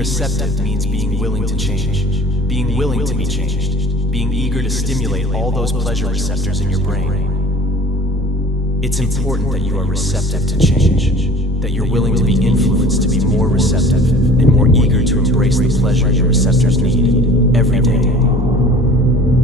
receptive means being willing to change, being willing to be changed, being eager to stimulate all those pleasure receptors in your brain. It's important that you are receptive to change, that you're willing to be influenced to be more receptive and more eager to embrace the pleasure your receptors need every day.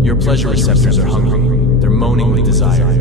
Your pleasure receptors are hungry. They're moaning with desire,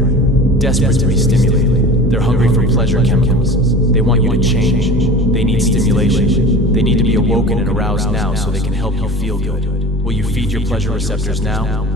desperate to be stimulated. They're hungry for pleasure chemicals. They want you to change. They need stimulation. They need to be awoken and aroused now so they can help you feel good. Will you feed your pleasure receptors now?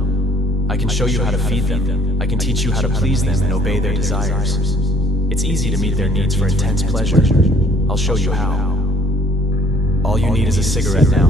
I can show you how to feed them. I can teach you how to please them and obey their desires. It's easy to meet their needs for intense pleasure. I'll show you how. All you need is a cigarette now.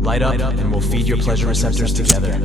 Light up and we'll feed your pleasure receptors together.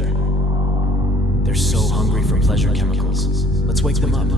They're so hungry for pleasure chemicals. Let's wake them up.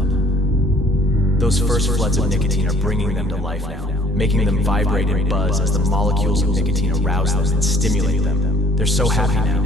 Those first floods of nicotine are bringing them to life now, making them vibrate and buzz as the molecules of nicotine arouse them and stimulate them. They're so happy now.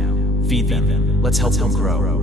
Feed them. Let's help them grow.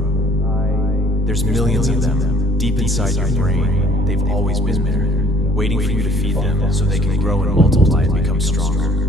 There's millions of them deep inside your brain. They've always been there, waiting for you to feed them so they can grow and multiply and become stronger.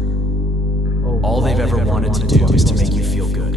All they've ever wanted to do is to make you feel good.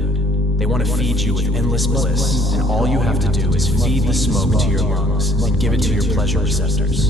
They want to feed you with endless bliss, and all you have to do is feed the smoke to your lungs and give it to your pleasure receptors.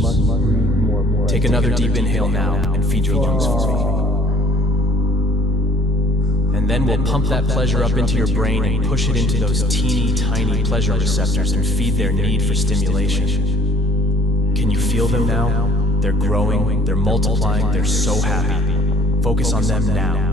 Take another deep inhale now and feed your lungs for me. And then we'll pump that pleasure up into your brain and push it into those teeny tiny pleasure receptors and feed their need for stimulation. Can you feel them now? They're growing, they're multiplying, they're so happy. Focus on them now.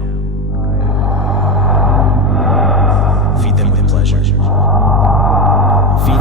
Feed them with pleasure. Feed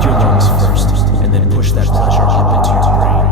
your lungs first, and then push that pleasure up into your brain.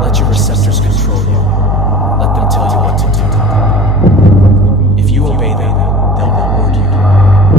Let your receptors control you. Let them tell you what to do. If you obey them, they'll reward you.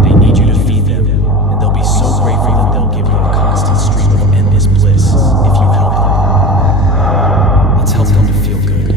They need you to feed them, and they'll be so grateful that they'll give you a constant stream of endless bliss if you help them. Let's help them to feel good.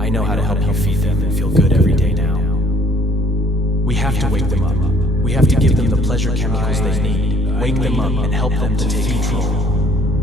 I know how to help you feed them and feel good every day now. We have to wake them up. We have to give them the pleasure chemicals they need. Wake them up and help them to take control.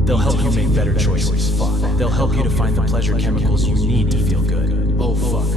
They'll help you make better choices. They'll help you to find the pleasure chemicals you need to feel good. Oh fuck.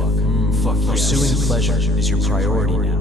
Pursuing pleasure is your priority now.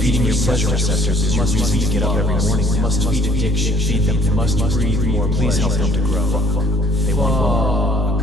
Feeding your pleasure receptors is your reason to get up every morning. Must feed addiction. Feed them. Must breathe more. Please help them to grow. They want more.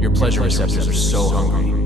Your pleasure receptors are so hungry.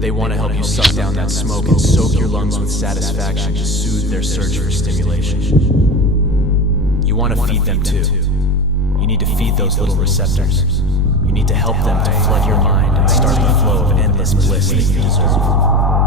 They want to help you suck down that smoke and soak your lungs with satisfaction to soothe their search for stimulation. You want to feed them too. You need to feed those little receptors. You need to help them to flood your mind and start the flow of endless bliss that you deserve.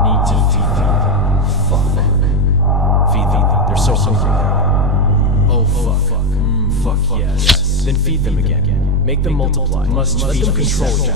Need to feed them. Feed them. They're so hungry now. Oh fuck yes. Then feed them again. Make them multiply. Must let them control you.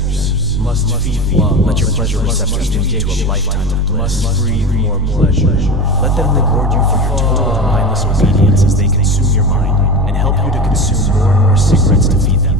Must feed love. Let your pleasure receptors lead to a lifetime of bliss. Must breathe more pleasure. Let them reward you for your total and mindless obedience as they consume your mind and help you to consume more and more cigarettes to feed them.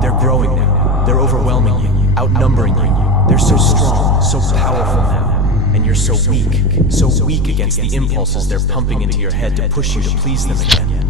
They're growing now. They're overwhelming you, outnumbering you. They're so strong, so powerful now. And you're so weak against the impulses they're pumping into your head to push you to please them again.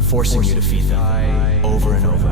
Forcing you to feed them over and over.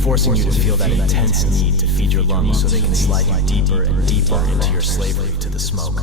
Forcing you to feel that intense need to feed your lungs so they can slide you deeper and deeper into your slavery to the smoke.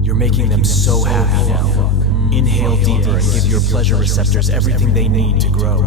You're making them so happy now. Inhale deeper and give your pleasure receptors everything they need to grow.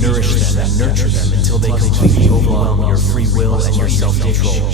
Nourish them and nurture them until they completely overwhelm your free will and your self-control.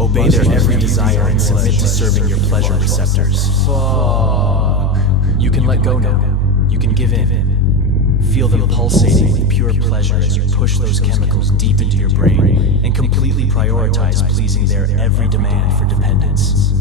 Obey their every desire and submit to serving your pleasure receptors. You can let go now. You can give in. Feel them pulsating with pure pleasure as you push those chemicals deep into your brain and completely prioritize pleasing their every demand for dependence.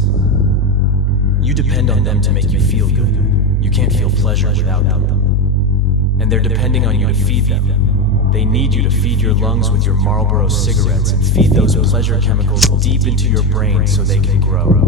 You depend on them to make you feel good. You can't feel pleasure without them. And they're depending on you to feed them. They need you to feed your lungs with your Marlboro cigarettes and feed those pleasure chemicals deep into your brain so they can grow.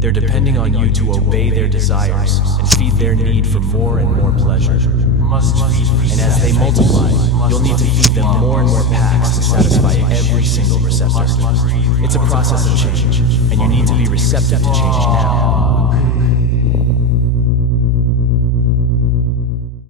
They're depending on you to obey their desires and feed their need for more and more pleasure. And as they multiply, you'll need to feed them more and more packs to satisfy every single receptor. It's a process of change, and you need to be receptive to change now.